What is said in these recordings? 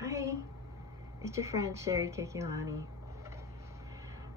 Hi, it's your friend Sherry Kekiolani.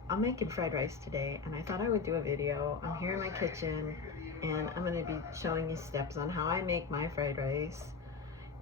I'm making fried rice today and I thought I would do a video. I'm here in my kitchen and I'm going to be showing you steps on how I make my fried rice.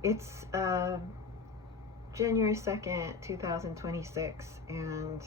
It's January 2nd, 2026, and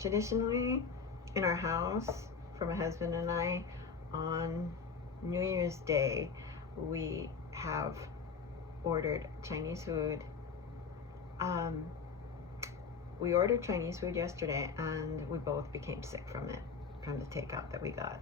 traditionally in our house, for my husband and I, on New Year's Day, we have ordered Chinese food. We ordered Chinese food yesterday and we both became sick from it, from the takeout that we got.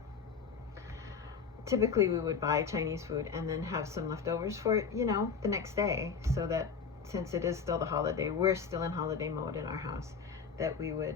Typically we would buy Chinese food and then have some leftovers for, the next day, so that since it is still the holiday, we're still in holiday mode in our house, that we would,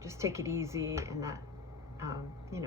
just take it easy and not,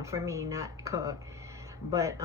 for me, not cook. But,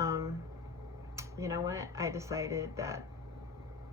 you know what? I decided that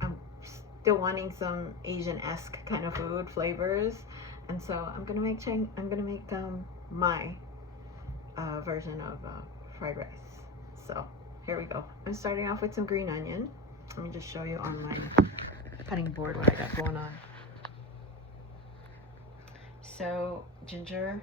I'm still wanting some Asian-esque kind of food flavors, and so I'm gonna make my version of fried rice. So here we go. I'm starting off with some green onion. Let me just show you on my cutting board what I got going on. So ginger,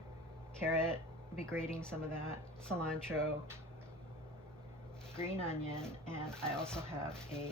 carrot, I'll be grating some of that, cilantro, green onion, and I also have a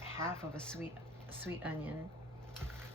half of a sweet onion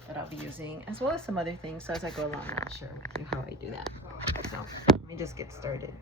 that I'll be using, as well as some other things. So as I go along, I'll share with you how I do that. So let me just get started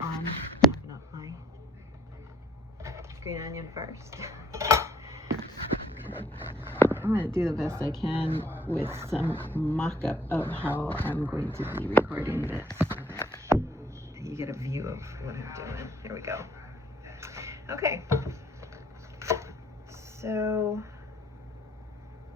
on chopping up my green onion first. I'm going to do the best I can with some mock-up of how I'm going to be recording this, so that you get a view of what I'm doing. Here we go. Okay. So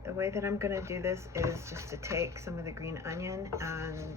the way that I'm going to do this is just to take some of the green onion, and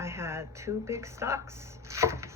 I had 2 big stalks,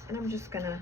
and I'm just going to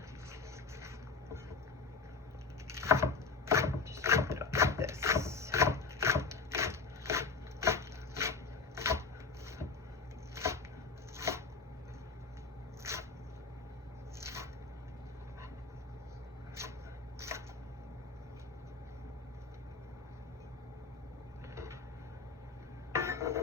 just chop it up like this.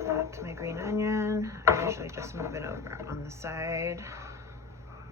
That's my green onion. I usually just move it over on the side,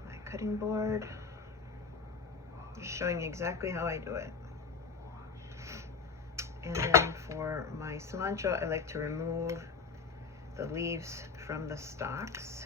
my cutting board. Just showing you exactly how I do it. And then for my cilantro, I like to remove the leaves from the stalks.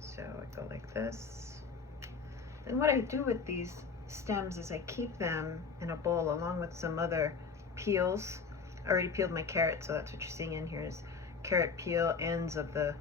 So I go like this. And what I do with these stems is I keep them in a bowl along with some other peels. I already peeled my carrot, so that's what you're seeing in here is carrot peel, ends of the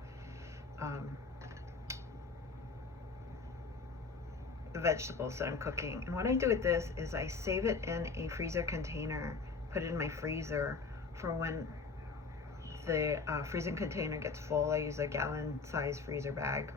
vegetables that I'm cooking. And what I do with this is I save it in a freezer container, put it in my freezer for when the freezing container gets full. I use a gallon size freezer bag,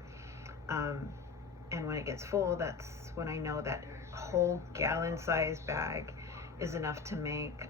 and when it gets full, that's when I know that whole gallon size bag is enough to make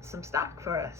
some stock for us.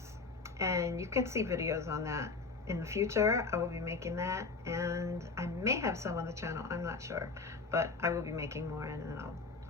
And you can see videos on that in the future. I will be making that, and I may have some on the channel, I'm not sure, but I will be making more, and then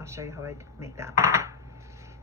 I'll show you how I make that.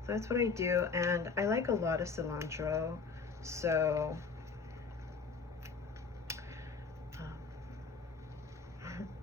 So that's what I do, and I like a lot of cilantro, so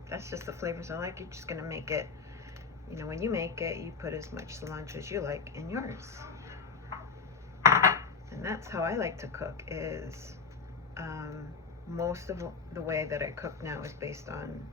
that's just the flavors I like. You're just gonna make it, when you make it, you put as much cilantro as you like in yours. And that's how I like to cook, is most of the way that I cook now is based on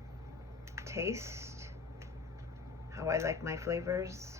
taste, how I like my flavors.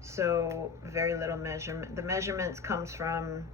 So very little measurement. The measurements comes from,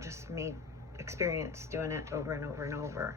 just me experience doing it over and over and over.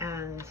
And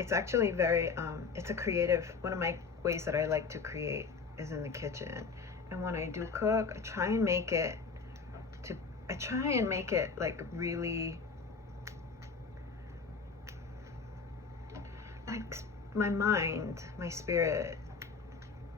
it's actually very, it's a creative, one of my ways that I like to create is in the kitchen. And when I do cook, I try and make it like really, like my mind, my spirit,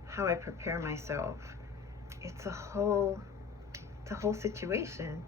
how I prepare myself. It's a whole situation.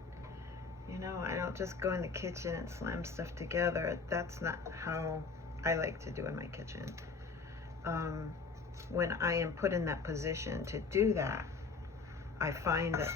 I don't just go in the kitchen and slam stuff together. That's not how I like to do in my kitchen. When I am put in that position to do that, I find that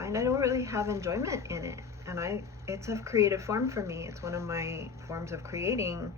find I don't really have enjoyment in it. And it's a creative form for me. It's one of my forms of creating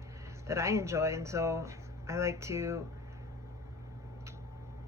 that I enjoy. And so I like to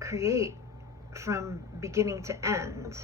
create from beginning to end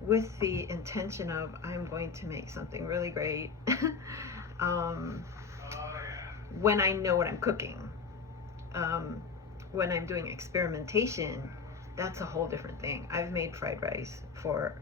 with the intention of I'm going to make something really great when I know what I'm cooking. When I'm doing experimentation, that's a whole different thing. I've made fried rice for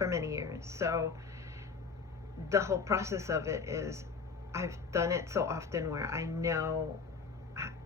many years, so the whole process of it is I've done it so often where I know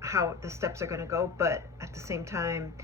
how the steps are going to go, but at the same time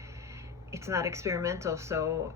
it's not experimental. So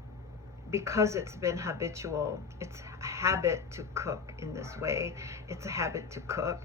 because it's been habitual, it's a habit to cook in this way. It's a habit to cook.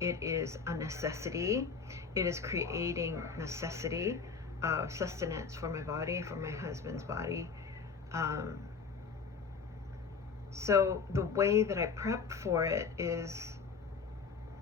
It is a necessity. It is creating necessity, sustenance for my body, for my husband's body. So the way that I prep for it is,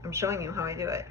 I'm showing you how I do it.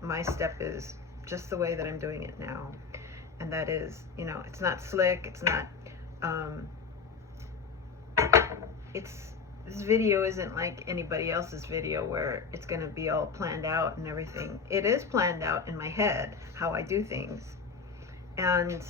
My step is just the way that I'm doing it now. And that is, you know, it's not slick, it's not, this video isn't like anybody else's video where it's gonna be all planned out and everything. It is planned out in my head, how I do things. And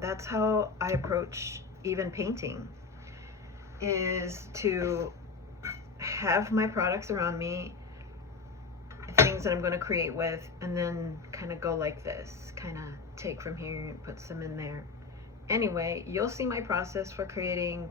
that's how I approach even painting, is to have my products around me, things that I'm going to create with, and then kind of go like this, kind of take from here and put some in there. Anyway, you'll see my process for creating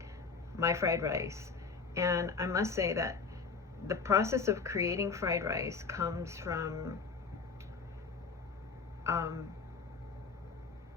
my fried rice. And I must say that the process of creating fried rice comes from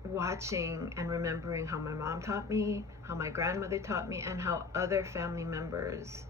watching and remembering how my mom taught me, how my grandmother taught me, and how other family members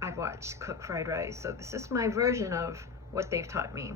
I've watched cook fried rice. So this is my version of what they've taught me,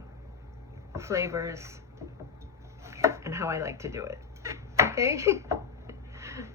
flavors, and how I like to do it. Okay.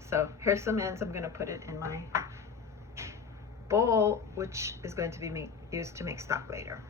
So here's some ends. I'm gonna put it in my bowl, which is going to be used to make stock later.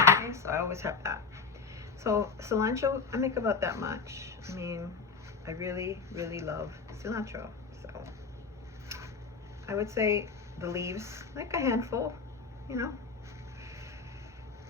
Okay, so I always have that. So cilantro, I make about that much. I mean, I really, really love cilantro. So I would say the leaves, like a handful, you know.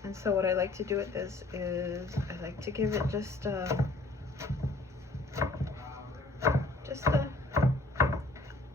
And so what I like to do with this is I like to give it just a,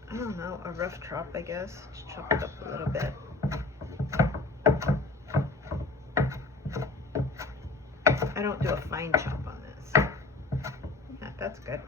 I don't know, a rough chop, I guess. Just chop it up a little bit. I don't do a fine chop on this. Yeah, that's good.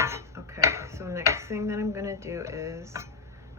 Okay, so next thing that I'm gonna do is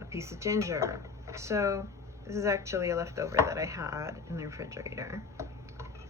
a piece of ginger. So this is actually a leftover that I had in the refrigerator.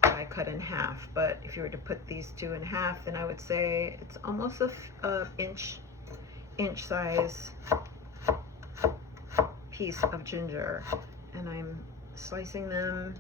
I cut in half, but if you were to put these two in half, then I would say it's almost a inch size piece of ginger. And I'm slicing them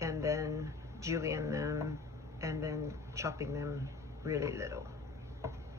and then julienne them and then chopping them really little.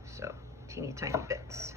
So teeny tiny bits.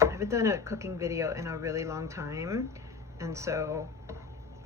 I haven't done a cooking video in a really long time, and so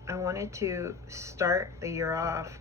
I wanted to start the year off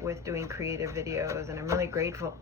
with doing creative videos, and I'm really grateful.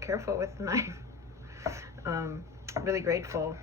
Careful with the knife. Really grateful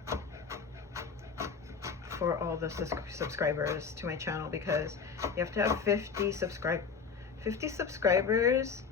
for all the subscribers to my channel, because you have to have 50 subscribers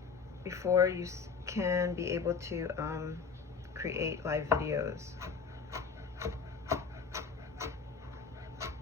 before you can be able to create live videos.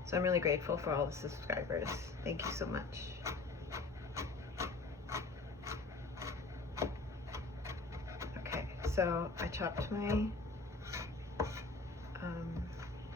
So I'm really grateful for all the subscribers. Thank you so much. Okay, so I chopped my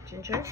ginger.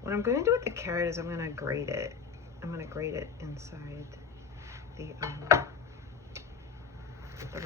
What I'm going to do with the carrot is I'm going to grate it. I'm going to grate it inside the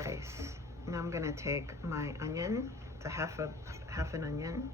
rice. Now I'm going to take my onion. It's a half an onion.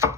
So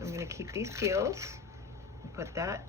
I'm going to keep these peels and put that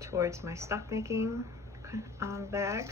towards my stock making bag.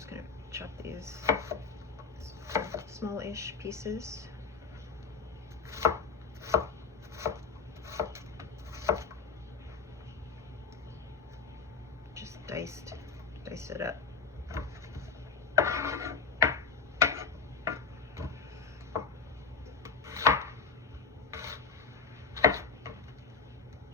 just gonna chop these small-ish pieces. Just dice it up.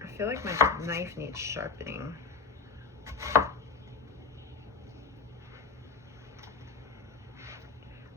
I feel like my knife needs sharpening.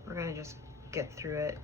We're gonna just get through it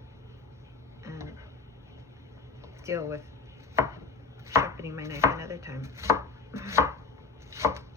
and deal with sharpening my knife another time.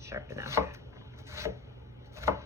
Sharp enough. So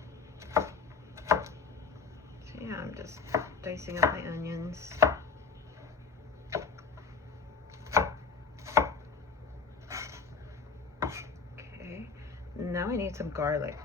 yeah, I'm just dicing up my onions. Okay, now I need some garlic.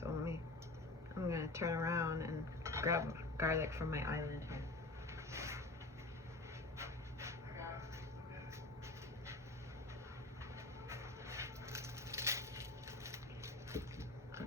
So I'm gonna turn around and grab garlic from my island here.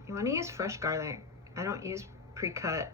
You want to use fresh garlic. I don't use pre-cut,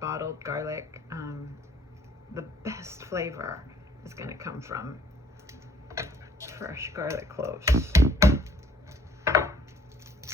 bottled garlic. The best flavor is going to come from fresh garlic cloves.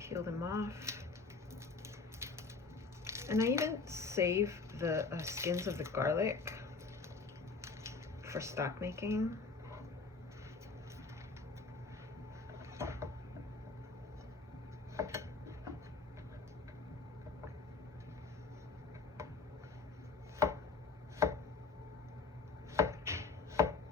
Peel them off. And I even save the skins of the garlic for stock making.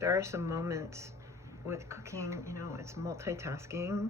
There are some moments with cooking, you know, it's multitasking.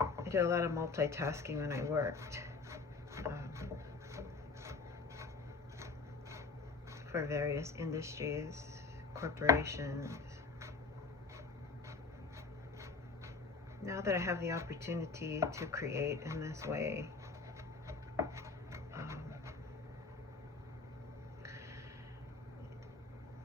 I did a lot of multitasking when I worked for various industries, corporations. Now that I have the opportunity to create in this way,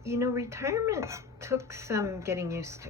you know, retirement took some getting used to.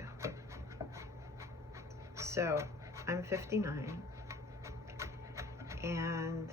So I'm 59, and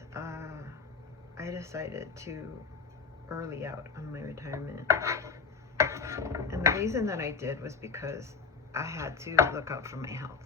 I decided to early out on my retirement. And the reason that I did was because I had to look out for my health.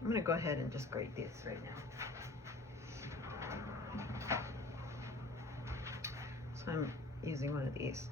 I'm gonna go ahead and just grate this right now. So I'm using one of these.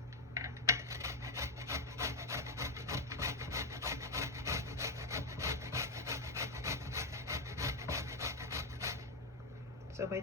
So by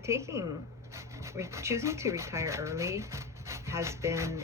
choosing to retire early has been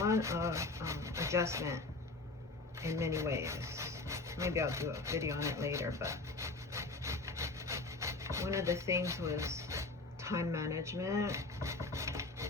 one of adjustment in many ways. Maybe I'll do a video on it later, but one of the things was time management.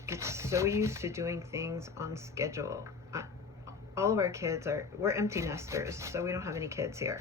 Get so used to doing things on schedule. All of our kids we're empty nesters, so we don't have any kids here.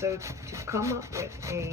So to come up with a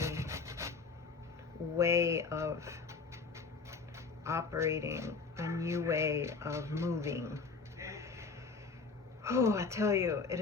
way of operating, a new way of moving, oh, I tell you, it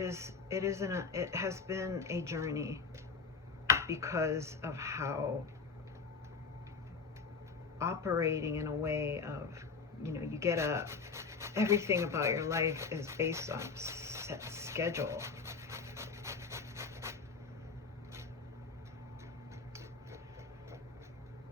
has been a journey because of how operating in a way of, you know, you get everything about your life is based on set schedule.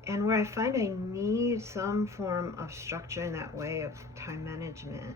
And where I find I need some form of structure in that way of time management,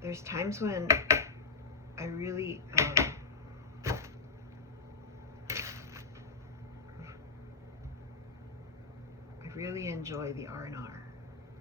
there's times when I really enjoy the R&R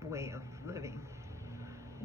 way of living,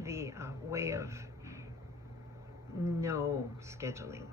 the way of no scheduling.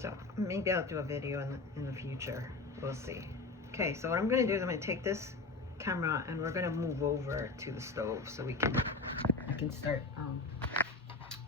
So maybe I'll do a video in the future. We'll see. Okay, so what I'm going to do is I'm going to take this camera and we're going to move over to the stove so I can start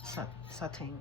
sauteing,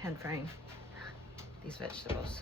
pan frying these vegetables.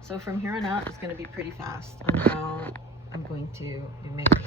So from here on out, it's going to be pretty fast. And now I'm going to be making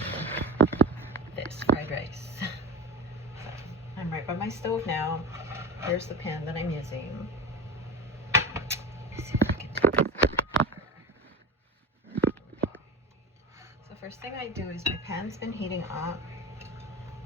this fried rice. So I'm right by my stove now. Here's the pan that I'm using. Let's see if I can do this. So first thing I do is my pan's been heating up,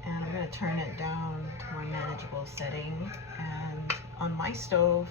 and I'm going to turn it down to a more manageable setting. And on my stove,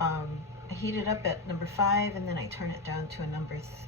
I heat it up at number 5, and then I turn it down to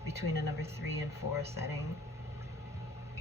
between a number 3 and 4 setting.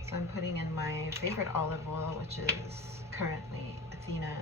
So I'm putting in my favorite olive oil, which is currently Athena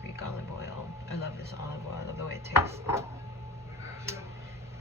Greek olive oil. I love this olive oil. I love the way it tastes.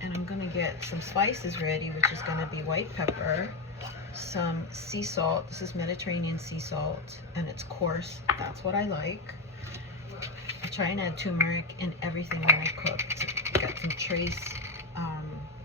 And I'm going to get some spices ready, which is going to be white pepper, some sea salt. This is Mediterranean sea salt, and it's coarse. That's what I like. I try and add turmeric in everything when I cook to get some trace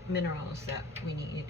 minerals that we need.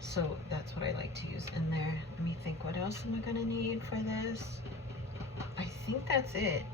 So that's what I like to use in there. Let me think, what else am I going to need for this? I think that's it.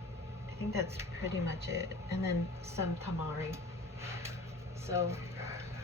I think that's pretty much it. And then some tamari. So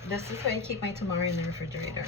this is how I keep my tamari in the refrigerator.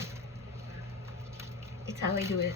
It's how I do it.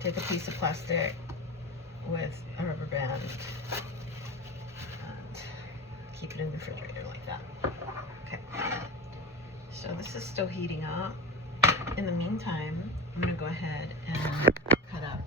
Take a piece of plastic with a rubber band and keep it in the refrigerator like that. Okay. So this is still heating up. In the meantime, I'm going to go ahead and cut up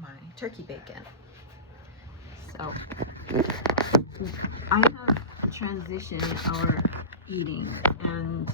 my turkey bacon. So I have transitioned our eating, and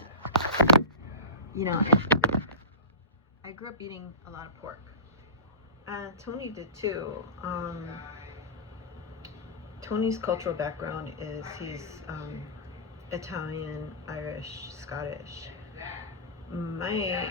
you know, I grew up eating a lot of pork, and Tony did too. Tony's cultural background is he's Italian, Irish, Scottish. My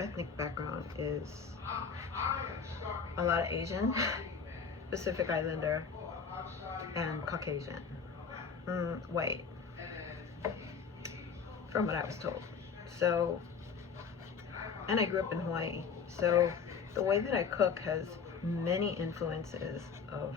ethnic background is a lot of Asian, Pacific Islander, and Caucasian, white, from what I was told. So, and I grew up in Hawaii, so the way that I cook has many influences of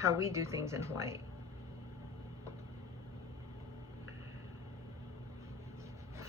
how we do things in Hawaii.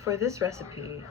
For this recipe,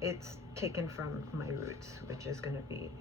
it's taken from my roots, which is going to be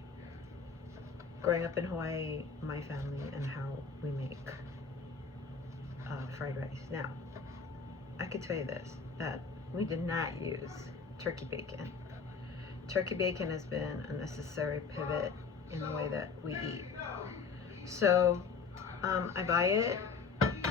growing up in Hawaii, my family, and how we make fried rice. Now, I could tell you this, that we did not use turkey bacon. Turkey bacon has been a necessary pivot in the way that we eat. So I buy it,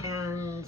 and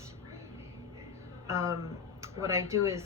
what I do is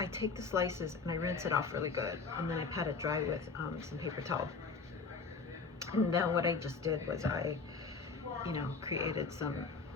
I take the slices and I rinse it off really good, and then I pat it dry with some paper towel. And then what I just did was I, created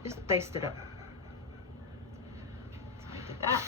just diced it up. So I did that.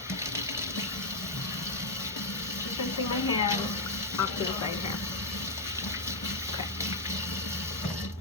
Just rinsing my hands off to the side here. Okay.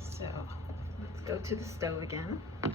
So let's go to the stove again. I'm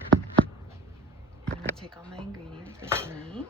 gonna take all my ingredients with me.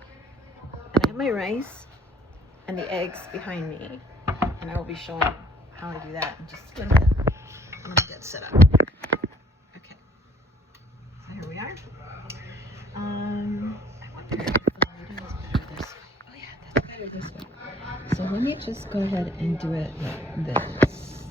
And I have my rice and the eggs behind me, and I will be showing how I do that in just a little bit. I'm gonna get set up. Okay, so here we are. I wonder if the lighting is better this way. Oh yeah, that's better this way. So let me just go ahead and do it like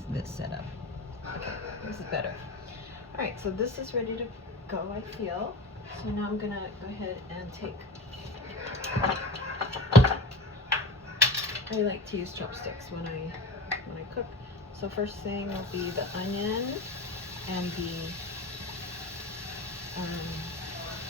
this setup. Okay, this is better. All right, so this is ready to go, I feel. So now I'm gonna go ahead and take, I like to use chopsticks when I cook. So first thing will be the onion and the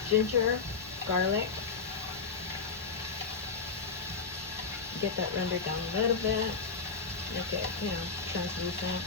ginger, garlic. Get that rendered down a little bit, make it, translucent.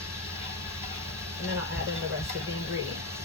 And then I'll add in the rest of the ingredients.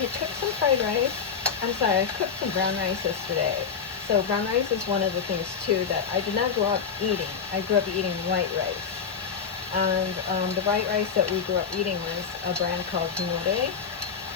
had cooked some fried rice. I'm sorry, I cooked some brown rice yesterday. So brown rice is one of the things too that I did not grow up eating. I grew up eating white rice. And the white rice that we grew up eating was a brand called Hinode.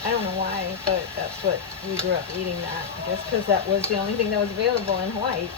I don't know why, but that's what we grew up eating that. I guess because that was the only thing that was available in Hawaii.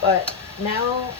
But now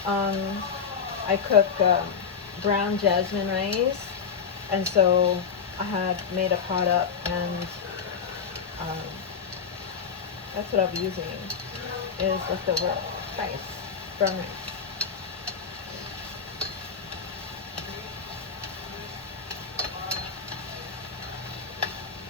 I cook brown jasmine rice. And so I had made a pot up, and that's what I'll be using, is leftover rice, brown rice.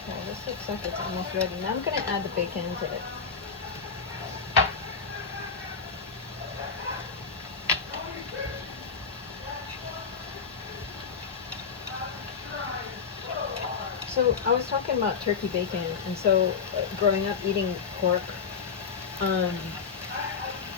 Okay, this looks like it's almost ready. Now I'm going to add the bacon into it. So I was talking about turkey bacon, and so growing up eating pork,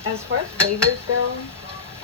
as far as flavors go,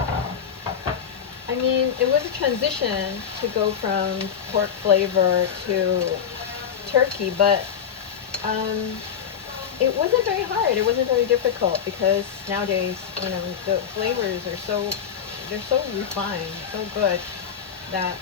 I mean, it was a transition to go from pork flavor to turkey, but it wasn't very hard. It wasn't very difficult, because nowadays, you know, the flavors are they're so refined, so good, that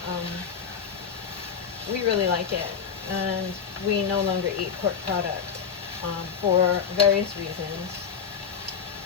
we really like it. And we no longer eat pork product for various reasons.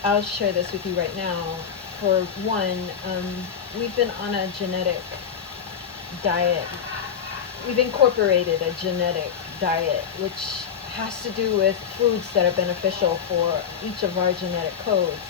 I'll share this with you right now. For one, we've been on a genetic diet. We've incorporated a genetic diet, which has to do with foods that are beneficial for each of our genetic codes.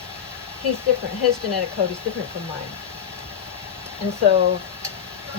He's different. His genetic code is different from mine. And so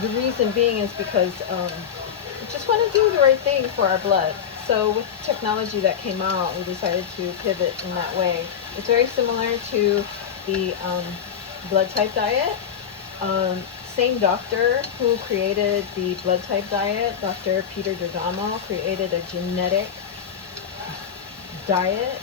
the reason being is because we just want to do the right thing for our blood. So with technology that came out, we decided to pivot in that way. It's very similar to the blood type diet. Same doctor who created the blood type diet, Dr. Peter Giordano, created a genetic diet.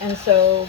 And so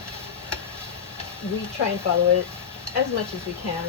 we try and follow it as much as we can.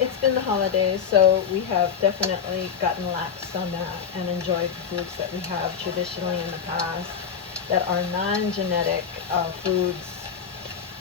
It's been the holidays, so we have definitely gotten lax on that and enjoyed the foods that we have traditionally in the past that are non-genetic foods.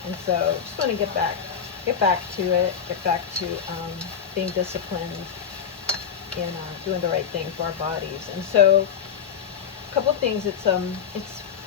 And so just want to get back to it, get back to being disciplined in doing the right thing for our bodies. And so a couple of things. It's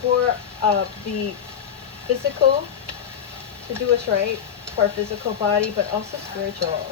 for the physical, to do what's right for our physical body, but also spiritual.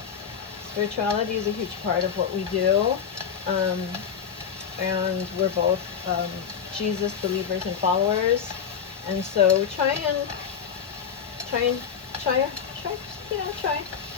Spirituality is a huge part of what we do, and we're both Jesus believers and followers, and so try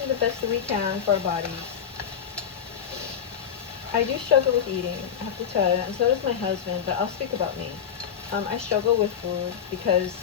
do the best that we can for our bodies. I do struggle with eating, I have to tell you, and so does my husband, but I'll speak about me. I struggle with food because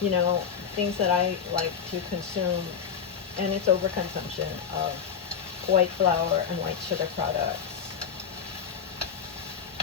you know, things that I like to consume, and it's overconsumption of white flour and white sugar products.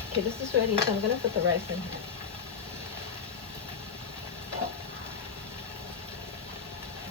Okay, this is ready, so I'm going to put the rice in here.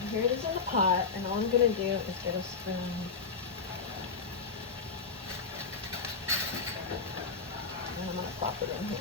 And here it is in the pot, and all I'm going to do is get a spoon. And I'm going to plop it in here.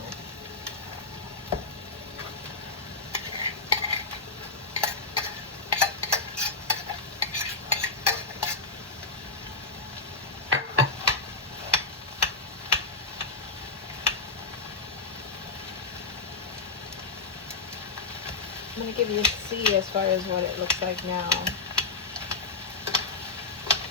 I'm going to give you a see as far as what it looks like now.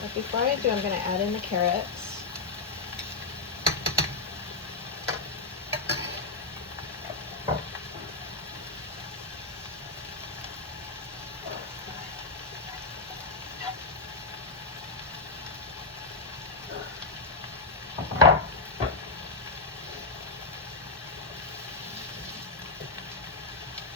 But before I do, I'm going to add in the carrots.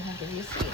And I'll give you a seed.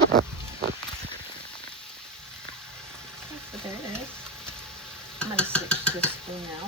So there it is. I'm going to switch this spoon now.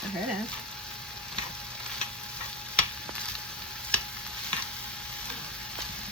So here it is.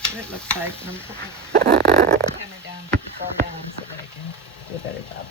That's what it looks like. And I'm putting the camera down, put the phone down so that I can do a better job.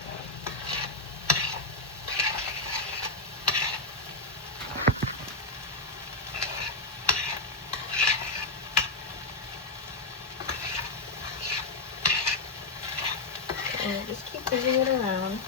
And just keep moving it around.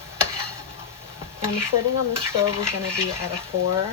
And the setting on the stove is going to be at a 4.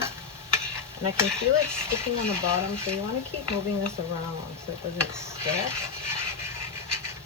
And I can feel it sticking on the bottom, so you want to keep moving this around so it doesn't stick.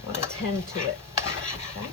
You want to tend to it, okay?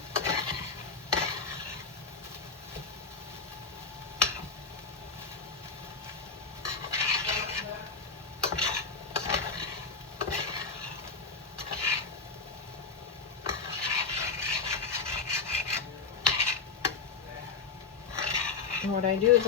And what I do is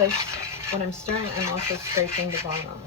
when I'm stirring, I'm also scraping the bottom.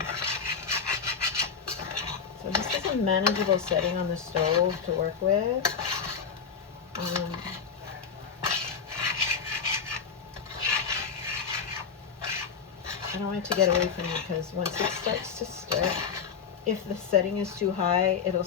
So this is a manageable setting on the stove to work with. I don't want it to get away from me, because once it starts to stir, if the setting is too high, it'll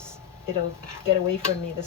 get away from me. It'll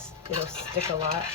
stick a lot,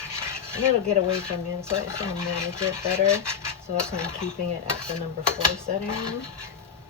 and it'll get away from me. And so I just want to manage it better. So that's why I'm keeping it at the number 4 setting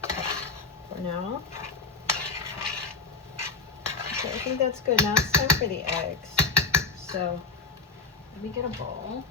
for now. Okay, I think that's good. Now it's time for the eggs. So let me get a bowl.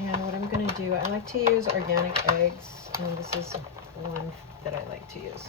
And what I'm going to do, I like to use organic eggs, and this is one that I like to use.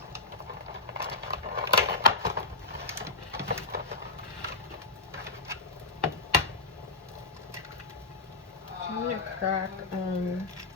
I'm going to crack,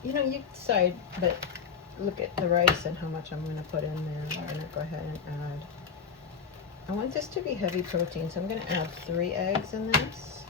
you know, you decide, but look at the rice and how much I'm going to put in there. I'm going to go ahead and add, I want this to be heavy protein, so I'm going to add 3 eggs in this.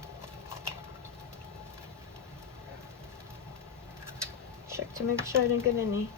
Check to make sure I didn't get any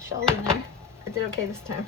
shells in there. I did okay this time.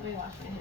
Let me wash my hands.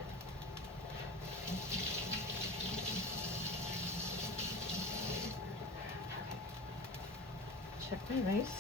Check my rice.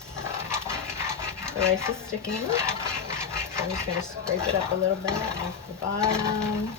The rice is sticking. So I'm just going to scrape it up a little bit off the bottom.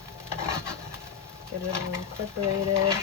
Get it all incorporated.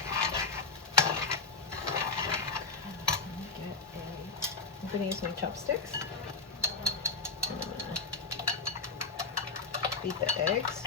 I'm going to use my chopsticks. And I'm going to beat the eggs.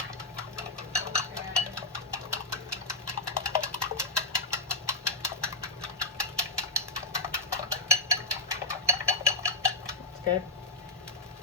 That's good.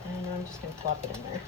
And I'm just going to plop it in there.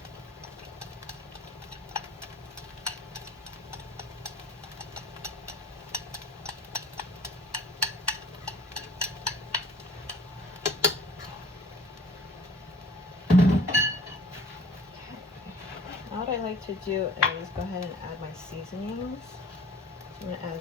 What I like to do is go ahead and add my seasonings. I'm going to add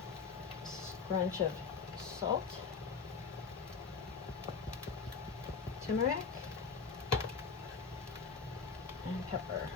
a scrunch of salt, turmeric, and pepper.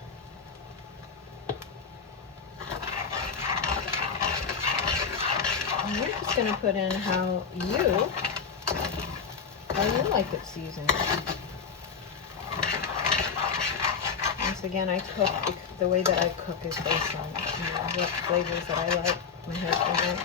And we're just going to put in how you like it seasoned. Once again, I cook, the way that I cook is based on what flavors that I like, my husband likes.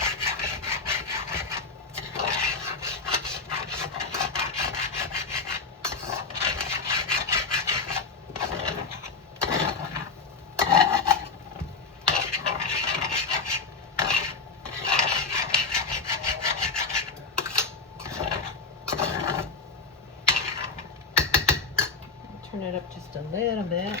Turn it up just a little bit,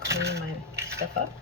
clean my stuff up.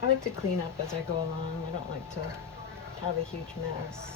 I like to clean up as I go along. I don't like to have a huge mess.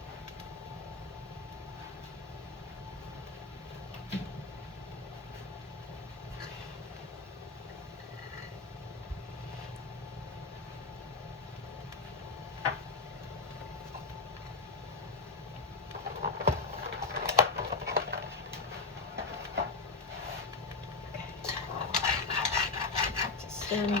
in my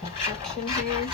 concoction here.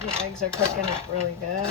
The eggs are cooking up really good.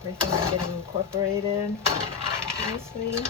Everything's getting incorporated nicely.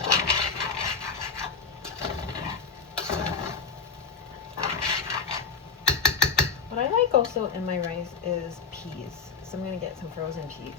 What I like also in my rice is peas. So I'm going to get some frozen peas.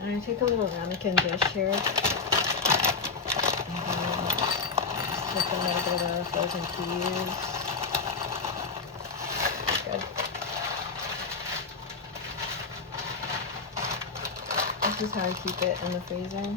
And I take a little ramekin dish here. And just a little bit of frozen peas. Good. This is how I keep it in the freezer.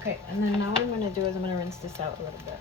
Okay, and then now what I'm going to do is I'm going to rinse this out a little bit.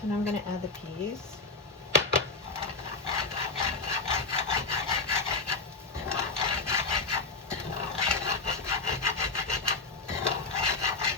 So now I'm going to add the peas.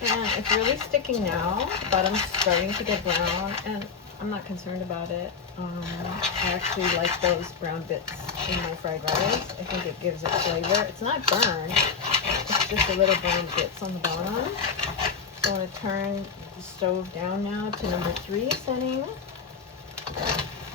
And it's really sticking now. The bottom's starting to get brown, and I'm not concerned about it. I actually like those brown bits in my fried rice. I think it gives it flavor. It's not burned. It's just a little brown bits on the bottom. So I'm going to turn the stove down now to number 3 setting.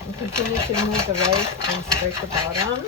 And continue to move the rice and scrape the bottom.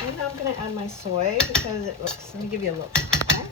And now I'm going to add my soy because it looks, let me give you a look. Okay.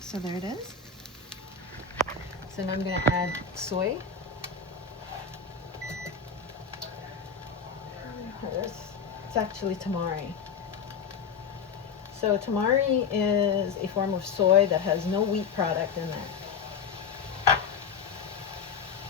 So there it is. So now I'm going to add soy. It's actually tamari. So tamari is a form of soy that has no wheat product in there.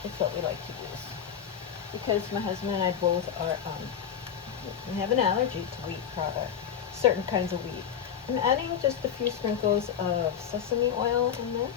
It's what we like to use. Because my husband and I both are, we have an allergy to wheat product, certain kinds of wheat. I'm adding just a few sprinkles of sesame oil in this.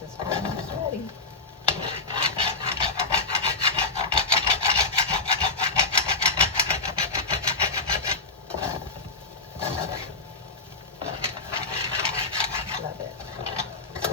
This is almost ready. Love it.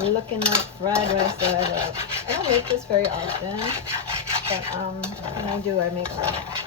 Looking like fried rice that I love. I don't make this very often, but when I do, I make a lot.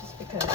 Just because.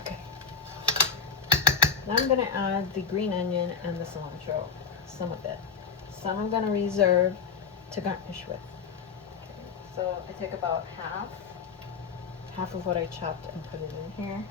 Okay. Now I'm going to add the green onion and the cilantro, some of it. Some I'm going to reserve to garnish with. Okay. So I take about half of what I chopped and put it in here.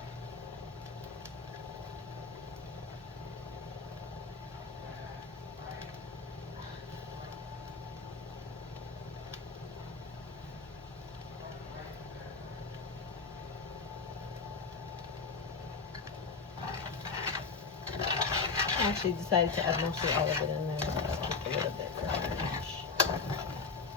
I actually decided to add mostly all of it in there. Just keep a little bit for garnish.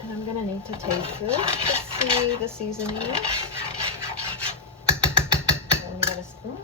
And I'm gonna need to taste this to see the seasoning. And we got a spoon.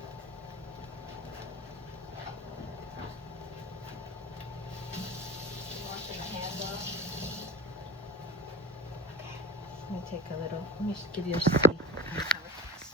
Let me take a little, let me just give you a see how it looks.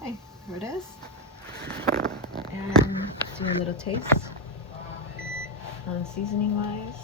Okay. Okay, here it is. And do a little taste on seasoning wise.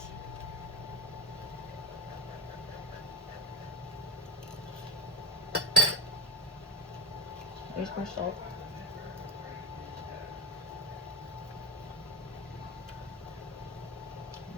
There's more salt.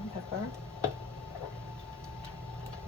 And pepper.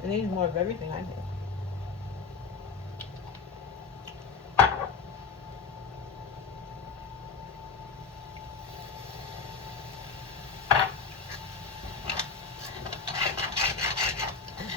It needs more of everything, I think.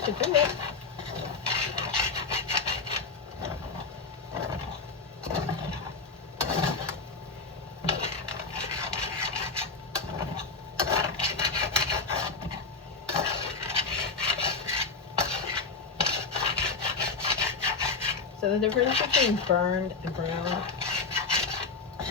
Should do it. So the difference between burned and brown,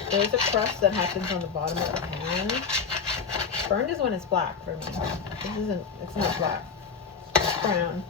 there's a crust that happens on the bottom of the pan. Burned is when it's black for me. It's not black. It's brown.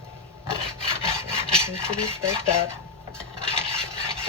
It needs to be scraped up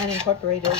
and incorporated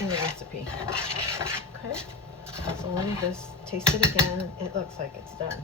in the recipe. Okay, so let me just taste it again. It looks like it's done.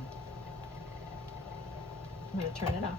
I'm gonna turn it off.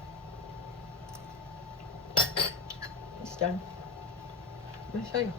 It's done. Let me show you.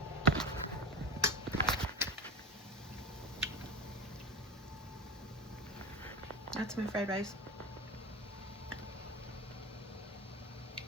That's my fried rice.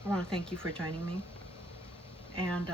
I want to thank you for joining me and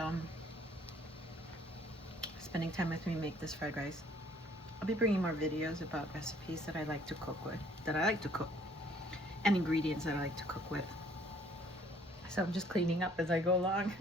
spending time with me make this fried rice. I'll be bringing more videos about recipes that I like to cook with, and ingredients that I like to cook with. So I'm just cleaning up as I go along.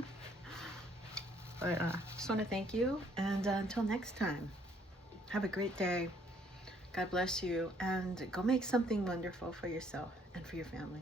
But just want to thank you, and until next time, have a great day. God bless you, and go make something wonderful for yourself and for your family.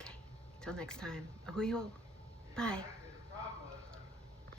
Okay, till next time. Ahuyo. Bye.